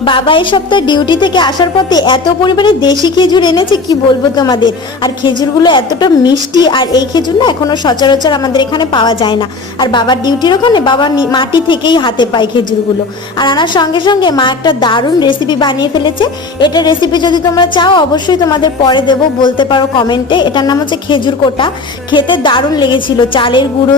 বাবা এই সপ্তাহে ডিউটি থেকে আসার পথে এত পরিমাণে দেশি খেজুর এনেছে কি বলবো তোমাদের। আর খেজুরগুলো এতটা মিষ্টি, আর এই খেজুর না এখনো সচরাচর আমাদের এখানে পাওয়া যায় না। আর বাবার ডিউটির ওখানে বাবা মাটি থেকেই হাতে পায় খেজুরগুলো। আর আনার সঙ্গে সঙ্গে মা একটা দারুণ রেসিপি বানিয়ে ফেলেছে। এটা রেসিপি যদি তোমরা চাও অবশ্যই তোমাদের পরে দেবো, বলতে পারো কমেন্টে। এটার নাম হচ্ছে খেজুর কোটা। খেতে দারুণ লেগেছিল, চালের গুঁড়ো,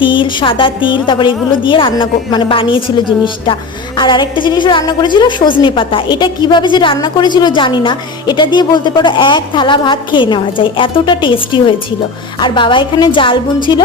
তিল, সাদা তিল, তারপর এগুলো দিয়ে রান্না মানে বানিয়েছিল জিনিসটা। আর আরেকটা জিনিসও রান্না করেছিল সজনে পাতা। এটা কিভাবে যে রান্না করেছিল জানি না, এটা দিয়ে বলতে পারো এক থালা ভাত খেয়ে নেওয়া যায়, এতটা টেস্টি হয়েছিল। আর বাবা এখানে জাল বুনছিল,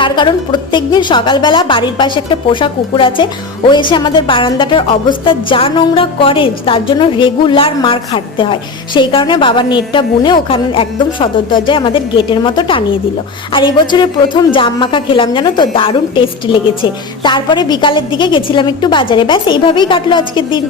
তার কারণ প্রত্যেকদিন সকালবেলা বাড়ির পাশে একটা পোষা কুকুর আছে, ও এসে আমাদের বারান্দাটার অবস্থা যা নোংরা করে তার জন্য রেগুলার মার খাটতে হয়। সেই কারণে বাবা নেটটা বুনে ওখানে একদম সদর দরজায় আমাদের গেটের মতো টানিয়ে দিল। আর এবছরের প্রথম জাম মাখা খেলাম, জানো তো, দারুণ টেস্ট লেগেছে। তারপরে বিকালের দিকে গেছিলাম একটু বাজারে, ব্যাস এইভাবেই কাটলো আজকের দিন।